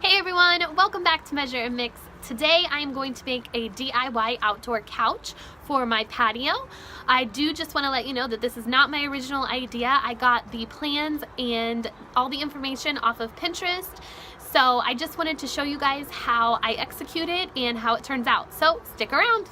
Hey everyone, welcome back to Measuremix. Today I am going to make a DIY outdoor couch for my patio. I do just want to let you know that this is not my original idea. I got the plans and all the information off of Pinterest. So I just wanted to show you guys how I execute it and how it turns out. So stick around.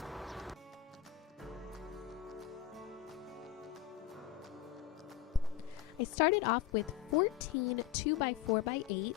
I started off with 14 2x4x8s.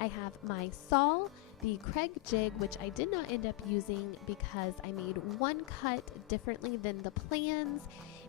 I have my saw, the Kreg Jig, which I did not end up using because I made one cut differently than the plans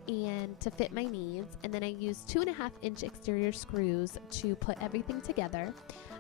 and to fit my needs, and then I used 2.5-inch exterior screws to put everything together.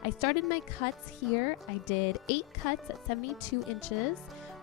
I started my cuts here. I did 8 cuts at 72 inches,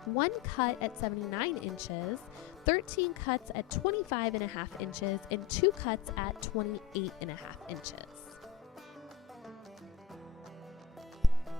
1 cut at 79 inches, 13 cuts at 25.5 inches, and 2 cuts at 28.5 inches.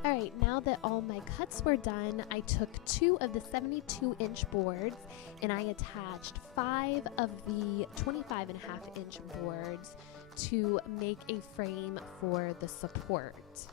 Alright, now that all my cuts were done, I took 2 of the 72-inch boards and I attached 5 of the 25.5-inch boards to make a frame for the support.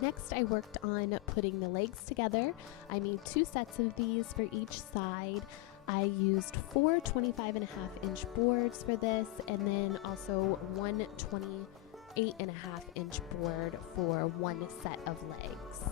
Next, I worked on putting the legs together. I made 2 sets of these for each side. I used 4 25.5-inch boards for this, and then also one 28.5-inch board for one set of legs.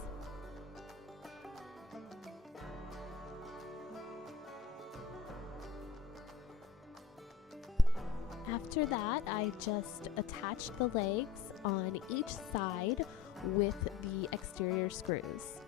After that, I just attached the legs on each side with the exterior screws.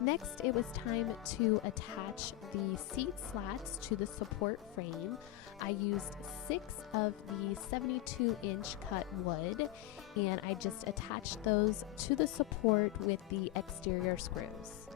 Next, it was time to attach the seat slats to the support frame. I used 6 of the 72-inch cut wood, and I just attached those to the support with the exterior screws.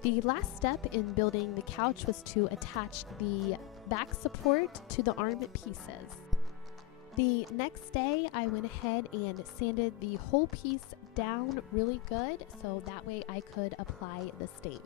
The last step in building the couch was to attach the back support to the arm pieces. The next day, I went ahead and sanded the whole piece down really good so that way I could apply the stain.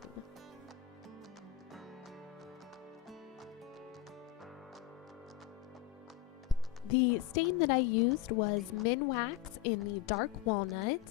The stain that I used was Min Wax in the dark walnut,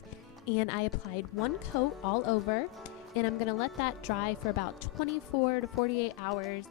and I applied 1 coat all over, and I'm going to let that dry for about 24 to 48 hours.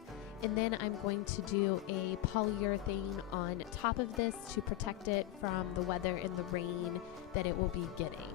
And then I'm going to do a polyurethane on top of this to protect it from the weather and the rain that it will be getting.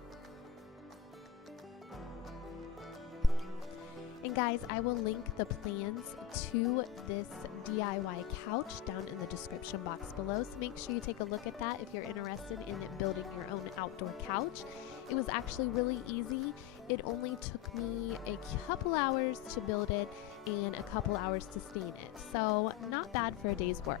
And guys, I will link the plans to this DIY couch down in the description box below, so make sure you take a look at that if you're interested in building your own outdoor couch. It was actually really easy. It only took me a couple hours to build it and a couple hours to stain it, so not bad for a day's work.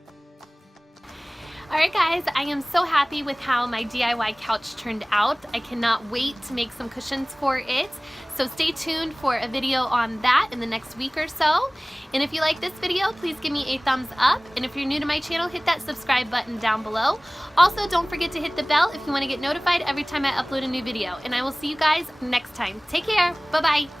Alright guys, I am so happy with how my DIY couch turned out. I cannot wait to make some cushions for it. So stay tuned for a video on that in the next week or so. And if you like this video, please give me a thumbs up. And if you're new to my channel, hit that subscribe button down below. Also, don't forget to hit the bell if you want to get notified every time I upload a new video. And I will see you guys next time. Take care. Bye-bye.